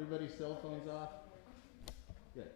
Everybody's cell phones off? Good.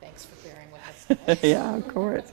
Thanks for bearing with us. Yeah, of course.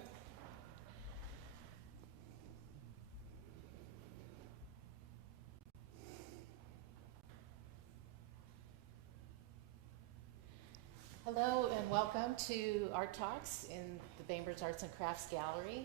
Hello and welcome to Art Talks in the Bainbridge Arts and Crafts Gallery.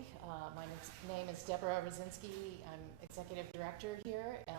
My name is Deborah Rosinski. I'm Executive Director here, and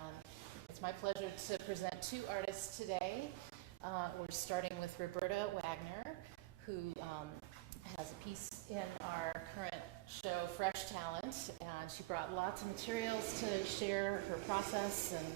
it's my pleasure to present two artists today. We're starting with Roberta Wagner, who has a piece in our current show, Fresh Talent, and she brought lots of materials to share her process and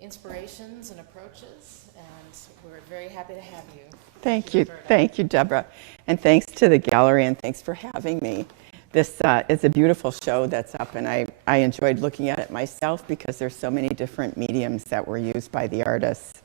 inspirations and approaches, and we're very happy to have you. Thank you. Thank you, Deborah. And thanks to the gallery, and thanks for having me. This is a beautiful show that's up, and I enjoyed looking at it myself because there's so many different mediums that were used by the artists.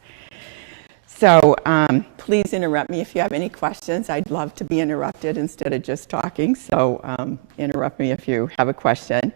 So please interrupt me if you have any questions. I'd love to be interrupted instead of just talking, so interrupt me if you have a question.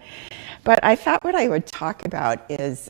But I thought what I would talk about is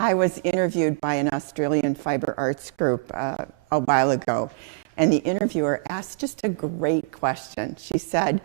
I was interviewed by an Australian fiber arts group a while ago, and the interviewer asked just a great question. She said,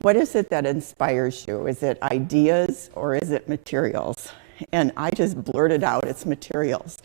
"What is it that inspires you? Is it ideas or is it materials?" And I just blurted out, "It's materials."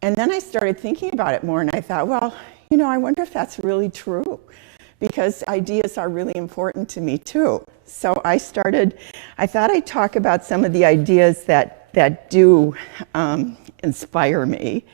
And then I started thinking about it more, and I thought, well, you know, I wonder if that's really true, because ideas are really important to me too. So I thought I'd talk about some of the ideas that do inspire me.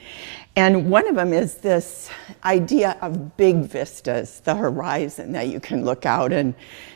And one of them is this idea of big vistas, the horizon that you can look out and,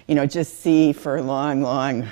you know, just see for long, long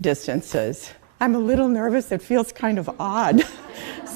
distances. I'm a little nervous. It feels kind of odd,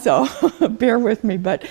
so bear with me. But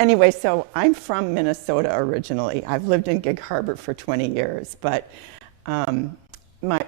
anyway, so I'm from Minnesota originally. I've lived in Gig Harbor for 20 years, but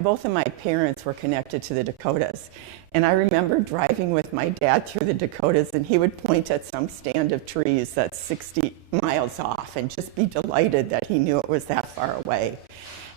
both of my parents were connected to the Dakotas. And I remember driving with my dad through the Dakotas, and he would point at some stand of trees that's 60 miles off and just be delighted that he knew it was that far away.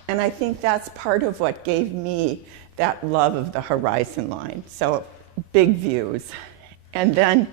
And I think that's part of what gave me that love of the horizon line. So big views. And then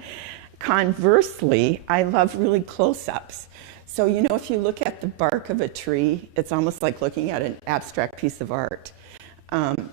conversely, I love really close-ups. So, you know, if you look at the bark of a tree, it's almost like looking at an abstract piece of art.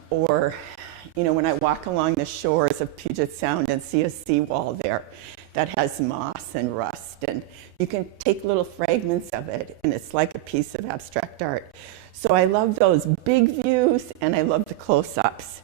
Or, you know, when I walk along the shores of Puget Sound and see a seawall there that has moss and rust, and you can take little fragments of it, and it's like a piece of abstract art. So I love those big views, and I love the close-ups.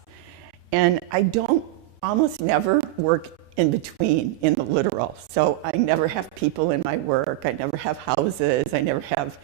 And I don't almost never work in between in the literal. So I never have people in my work. I never have houses. I never have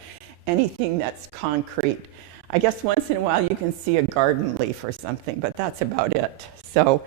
anything that's concrete. I guess once in a while you can see a garden leaf or something, but that's about it. So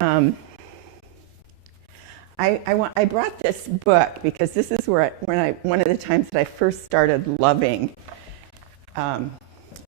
I brought this book because this is where one of the times that I first started loving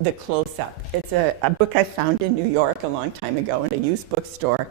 the close-up. It's a book I found in New York a long time ago in a used bookstore.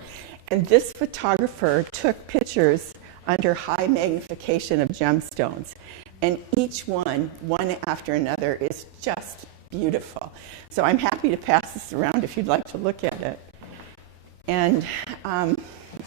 And this photographer took pictures under high magnification of gemstones. And each one after another, is just beautiful. So I'm happy to pass this around if you'd like to look at it. And,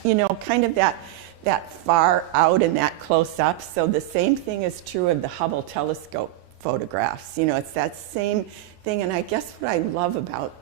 you know, kind of that far out and that close up. So the same thing is true of the Hubble telescope photographs. You know, it's that same thing. And I guess what I love about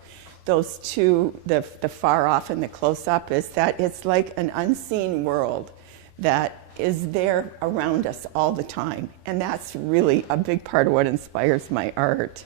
those two, the far off and the close up, is that it's like an unseen world that is there around us all the time. And that's really a big part of what inspires my art.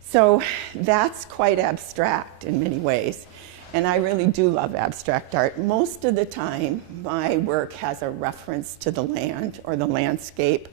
So that's quite abstract in many ways. And I really do love abstract art. Most of the time, my work has a reference to the land or the landscape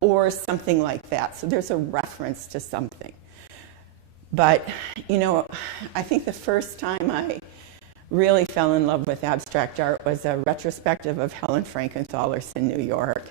or something like that. So there's a reference to something. But, you know, I think the first time I really fell in love with abstract art was a retrospective of Helen Frankenthaler's in New York.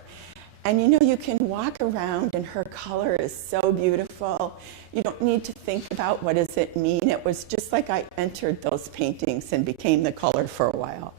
And, you know, you can walk around and her color is so beautiful. You don't need to think about what does it mean. It was just like I entered those paintings and became the color for a while.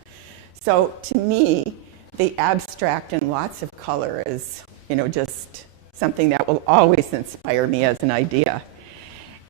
So to me, the abstract and lots of color is, you know, just something that will always inspire me as an idea.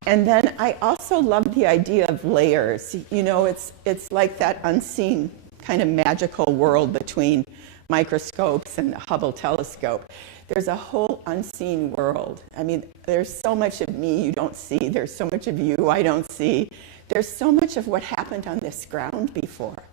And then I also love the idea of layers. You know, it's like that unseen kind of magical world between microscopes and the Hubble telescope. There's a whole unseen world. I mean, there's so much of me you don't see. There's so much of you I don't see. There's so much of what happened on this ground before.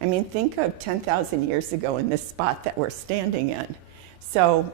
I mean, think of 10,000 years ago in this spot that we're standing in. So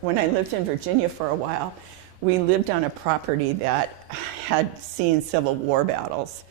when I lived in Virginia for a while, we lived on a property that had seen Civil War battles.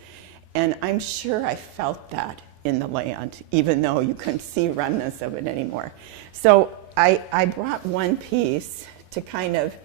And I'm sure I felt that in the land, even though you couldn't see remnants of it anymore. So I brought one piece to kind of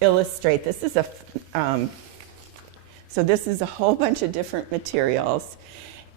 illustrate. This is so this is a whole bunch of different materials,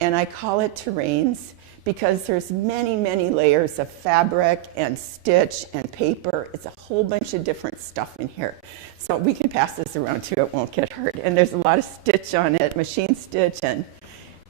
and I call it terrains because there's many, many layers of fabric and stitch and paper. It's a whole bunch of different stuff in here. So we can pass this around too, it won't get hurt. And there's a lot of stitch on it, machine stitch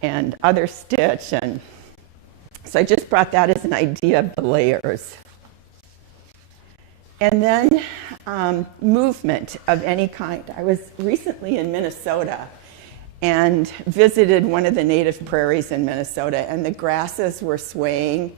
and other stitch. And so I just brought that as an idea of the layers. And then movement of any kind. I was recently in Minnesota and visited one of the native prairies in Minnesota, and the grasses were swaying,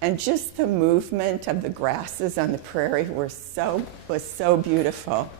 and just the movement of the grasses on the prairie was so beautiful.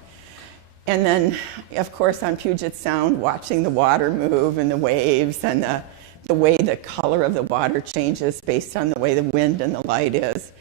And then, of course, on Puget Sound, watching the water move and the waves and the way the color of the water changes based on the way the wind and the light is.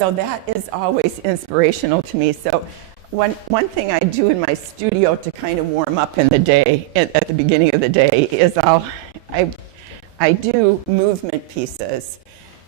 So that is always inspirational to me. So one thing I do in my studio to kind of warm up in the day, at the beginning of the day, is I do movement pieces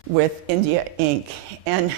with India ink. And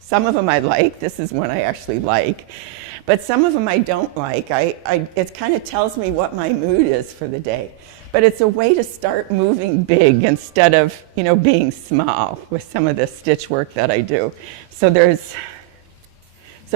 some of them I like. This is one I actually like. But some of them I don't like. It kind of tells me what my mood is for the day. But it's a way to start moving big instead of, you know, being small with some of the stitch work that I do. So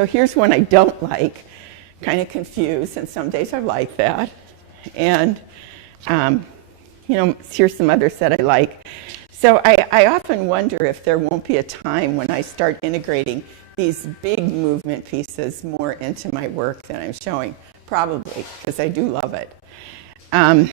here's one I don't like, kind of confused, and some days I like that. And, you know, here's some others that I like. So I often wonder if there won't be a time when I start integrating these big movement pieces more into my work than I'm showing. Probably, because I do love it. And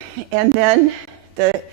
then the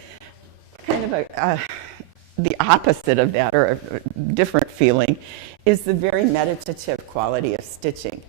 kind of the opposite of that, or a different feeling, is the very meditative quality of stitching.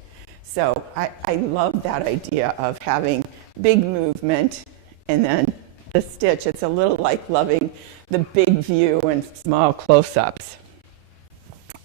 So I love that idea of having big movement and then the stitch. It's a little like loving the big view and small close-ups.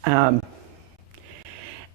And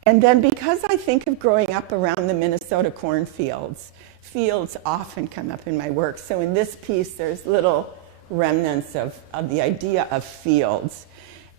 then because I think of growing up around the Minnesota cornfields, fields often come up in my work. So in this piece, there's little remnants of the idea of fields.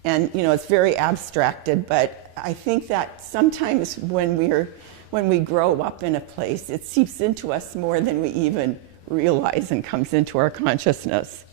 And, you know, it's very abstracted, but I think that sometimes when we grow up in a place, it seeps into us more than we even realize and comes into our consciousness.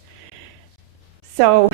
So,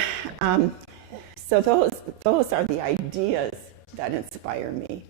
those are the ideas that inspire me.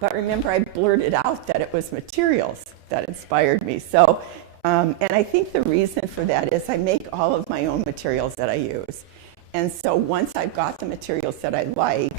But remember, I blurted out that it was materials that inspired me. So, and I think the reason for that is I make all of my own materials that I use. And so once I've got the materials that I like,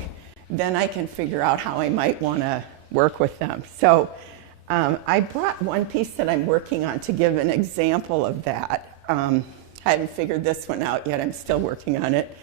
then I can figure out how I might want to work with them. So I brought one piece that I'm working on to give an example of that. I haven't figured this one out yet. I'm still working on it.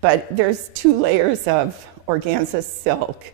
But there's 2 layers of organza silk.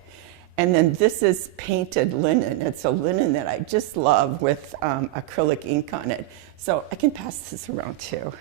And then this is painted linen. It's a linen that I just love with acrylic ink on it. So I can pass this around too.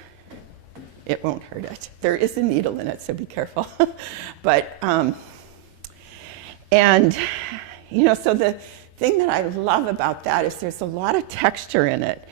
It won't hurt it. There is a needle in it, so be careful. But, and, you know, so the thing that I love about that is there's a lot of texture in it.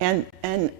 And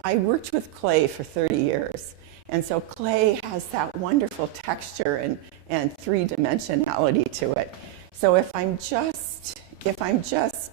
I worked with clay for 30 years. And so clay has that wonderful texture and three-dimensionality to it. So if I'm just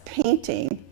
painting,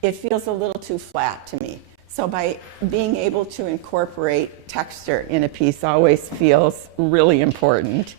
it feels a little too flat to me. So by being able to incorporate texture in a piece always feels really important.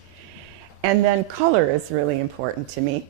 And then color is really important to me.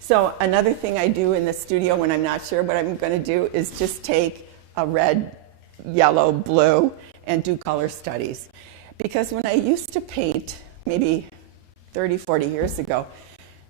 So another thing I do in the studio when I'm not sure what I'm going to do is just take a red, yellow, blue, and do color studies. Because when I used to paint, maybe 30, 40 years ago,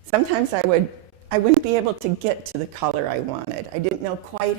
sometimes I I wouldn't be able to get to the color I wanted. I didn't know quite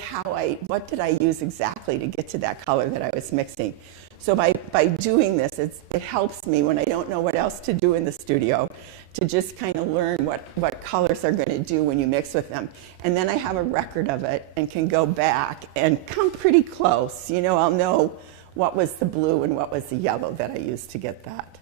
what did I use exactly to get to that color that I was mixing. So by doing this, it helps me when I don't know what else to do in the studio to just kind of learn what colors are going to do when you mix with them. And then I have a record of it and can go back and come pretty close. You know, I'll know what was the blue and what was the yellow that I used to get that.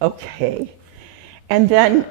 Okay. And then,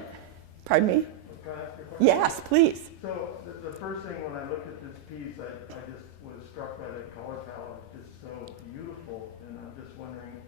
pardon me? Can I ask you a question? Yes, please. So the first thing when I looked at this piece, I just was struck by the color palette. It's just so beautiful, and I'm just wondering,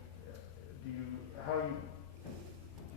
how you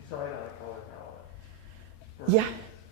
decide on a color palette?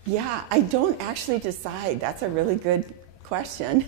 Yeah, I don't actually decide. That's a really good question.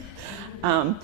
I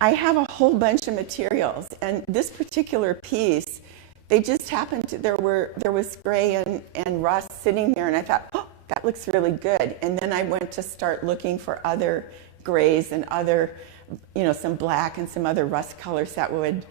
have a whole bunch of materials, and this particular piece, they just happened to, there was gray and rust sitting there, and I thought, oh, that looks really good. And then I went to start looking for other grays and other, you know, some black and some other rust colors that would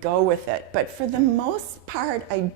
go with it. But for the most part, I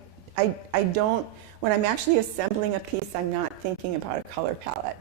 don't, when I'm actually assembling a piece, I'm not thinking about a color palette.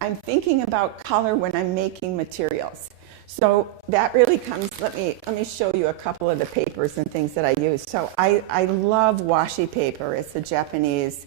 I'm thinking about color when I'm making materials. So that really comes, let me show you a couple of the papers and things that I use. So I love washi paper. It's a Japanese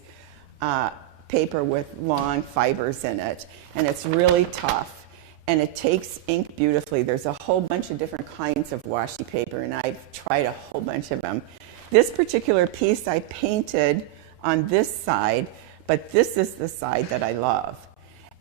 paper with long fibers in it, and it's really tough, and it takes ink beautifully. There's a whole bunch of different kinds of washi paper, and I've tried a whole bunch of them. This particular piece I painted on this side, but this is the side that I love.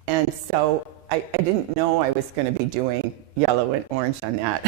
And so I didn't know I was going to be doing yellow and orange on that.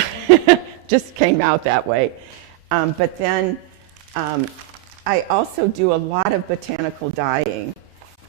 Just came out that way. But then I also do a lot of botanical dyeing.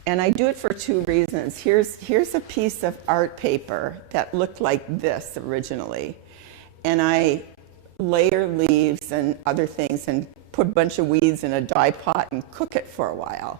And I do it for two reasons. Here's a piece of art paper that looked like this originally. And I layer leaves and other things and put a bunch of weeds in a dye pot and cook it for a while.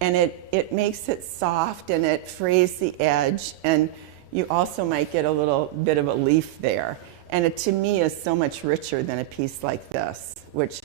And it makes it soft, and it frays the edge, and you also might get a little bit of a leaf there. And it, to me, is so much richer than a piece like this, which,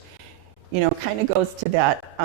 you know, kind of goes to that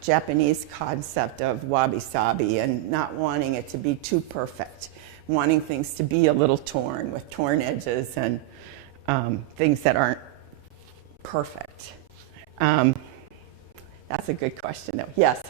Japanese concept of wabi-sabi and not wanting it to be too perfect, wanting things to be a little torn with torn edges and things that aren't perfect. That's a good question, though. Yes?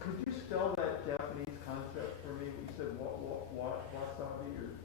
Could you spell that Japanese concept for me? You said wasabi or?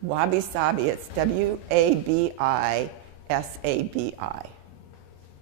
Wabi-sabi. It's W-A-B-I-S-A-B-I.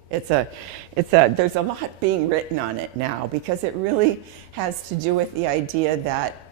There's a lot being written on it now because it really has to do with the idea that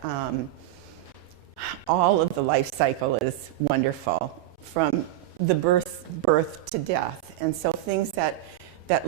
all of the life cycle is wonderful from the birth to death. And so things that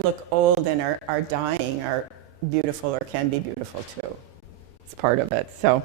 look old and are dying are beautiful or can be beautiful too. It's part of it. So,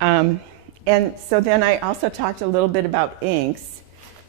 and so then I also talked a little bit about inks.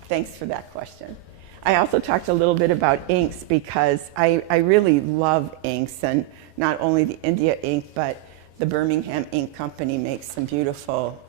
Thanks for that question. I also talked a little bit about inks because I really love inks, and not only the India ink, but the Birmingham Ink Company makes some beautiful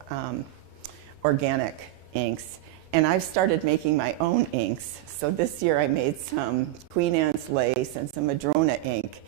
organic inks. And I've started making my own inks. So this year I made some Queen Anne's lace and some Madrona ink.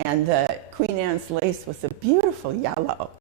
And the Queen Anne's lace was a beautiful yellow.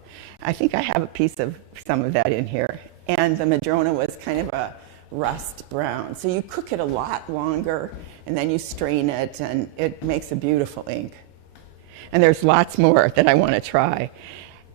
I think I have a piece of some of that in here. And the Madrona was kind of a rust brown. So you cook it a lot longer, and then you strain it, and it makes a beautiful ink. And there's lots more that I want to try.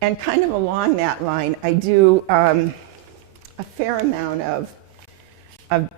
And kind of along that line, I do a fair amount of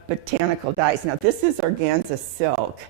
botanical dyes. Now this is organza silk,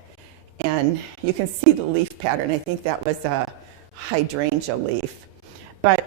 and you can see the leaf pattern. I think that was a hydrangea leaf. But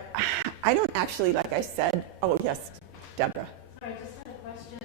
I don't actually, like I said, oh yes, Deborah. Sorry, I just had a question.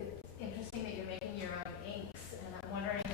It's interesting that you're making your own inks, and I'm wondering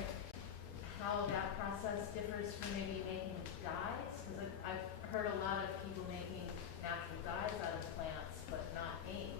how that process differs from maybe making dyes, because I've heard a lot of people making natural dyes out of plants, but not ink.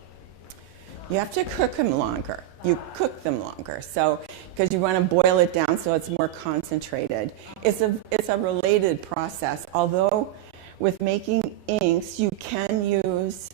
You have to cook them longer. You cook them longer, so because you want to boil it down so it's more concentrated. It's a related process, although with making inks, you can use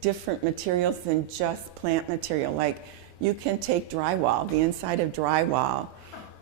different materials than just plant material. Like you can take drywall, the inside of drywall,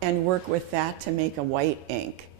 and work with that to make a white ink.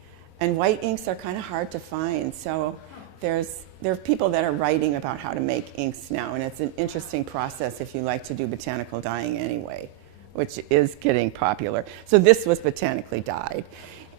And white inks are kind of hard to find. So there are people that are writing about how to make inks now, and it's an interesting process if you like to do botanical dyeing anyway, which is getting popular. So this was botanically dyed,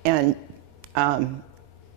and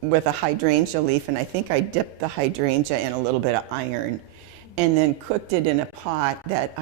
with a hydrangea leaf, and I think I dipped the hydrangea in a little bit of iron and then cooked it in a pot that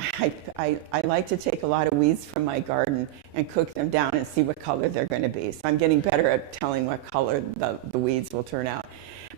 I like to take a lot of weeds from my garden and cook them down and see what color they're going to be. So I'm getting better at telling what color the weeds will turn out.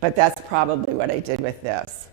But that's probably what I did with this.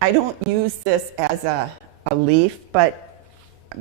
I don't use this as a leaf, but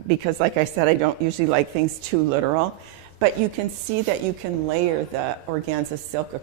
because like I said, I don't usually like things too literal. But you can see that you can layer the organza silk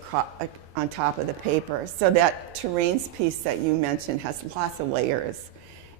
on top of the paper. So that terrains piece that you mentioned has lots of layers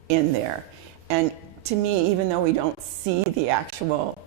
in there. And to me, even though we don't see the actual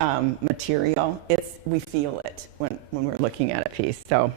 material, we feel it when we're looking at a piece. So,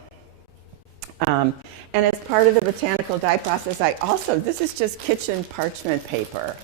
and as part of the botanical dye process, this is just kitchen parchment paper,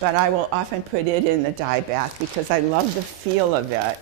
but I will often put it in the dye bath because I love the feel of it.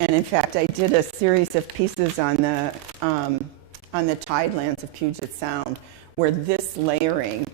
And in fact, I did a series of pieces on the tidelands of Puget Sound where this layering,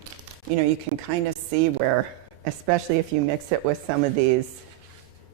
you can kind of see where, especially if you mix it with some of these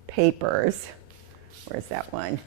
papers, where's that one?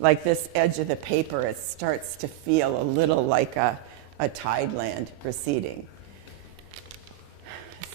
Like this edge of the paper, it starts to feel a little like a tideland receding.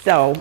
So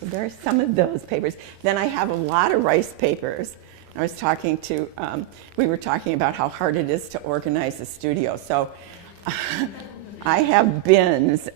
there's some of those papers. Then I have a lot of rice papers. I was talking to, we were talking about how hard it is to organize a studio. So I have bins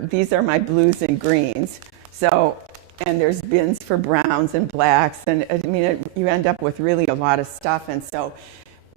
these are my blues and greens. So, and there's bins for browns and blacks. And I mean, you end up with really a lot of stuff. And so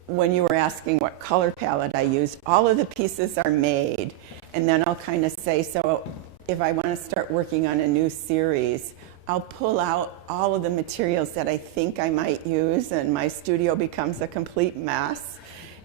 when you were asking what color palette I use, all of the pieces are made. And then I'll kind of say, so if I want to start working on a new series, I'll pull out all of the materials that I think I might use, and my studio becomes a complete mess.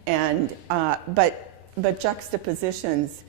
And but juxtapositions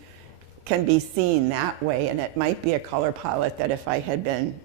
can be seen that way, and it might be a color palette that if I had been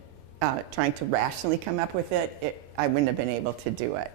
trying to rationally come up with it, I wouldn't have been able to do it.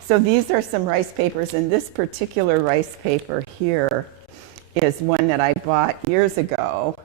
So these are some rice papers, and this particular rice paper here is one that I bought years ago.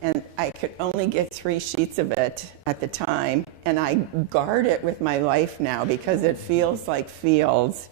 And I could only get 3 sheets of it at the time, and I guard it with my life now because it feels like fields,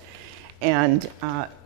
and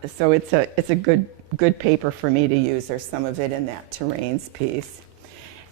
so it's a good paper for me to use. There's some of it in that terrains piece,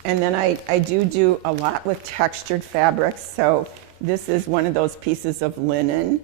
and then I do a lot with textured fabrics. So this is one of those pieces of linen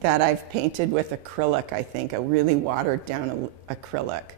that I've painted with acrylic. I think a really watered down acrylic.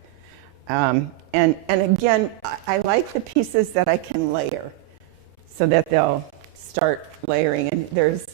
And again, I like the pieces that I can layer so that they'll start layering. And there's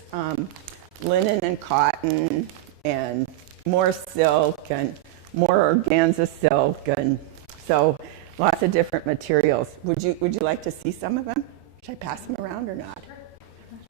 linen and cotton and more silk and more organza silk, and so lots of different materials. Would you like to see some of them? Should I pass them around or not?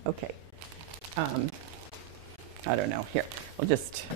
Okay. I don't know. Here, we'll just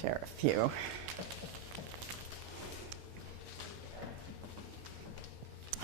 share a few.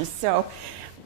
So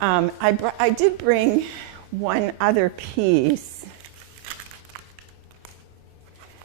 I did bring one other piece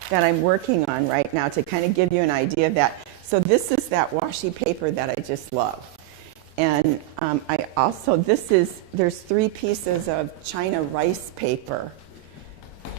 that I'm working on right now to kind of give you an idea of that. So this is that washi paper that I just love. And there's 3 pieces of China rice paper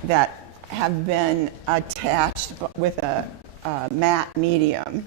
that have been attached with a matte medium.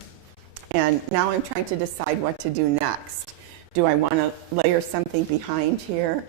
And now I'm trying to decide what to do next. Do I want to layer something behind here?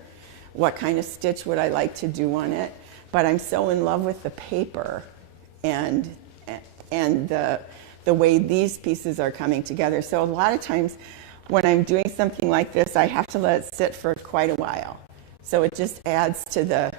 What kind of stitch would I like to do on it? But I'm so in love with the paper and the way these pieces are coming together. So a lot of times when I'm doing something like this, I have to let it sit for quite a while. So it just adds to the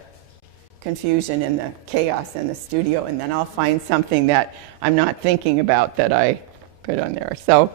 confusion and the chaos in the studio, and then I'll find something that I'm not thinking about that I put on there. So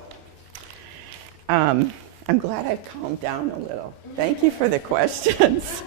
I'm glad I've calmed down a little. Thank you for the questions.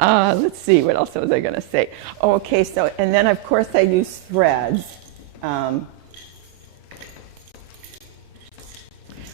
Let's see, what else was I going to say? Oh, okay, so, and then of course I use threads.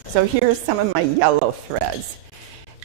So here's some of my yellow threads.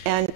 And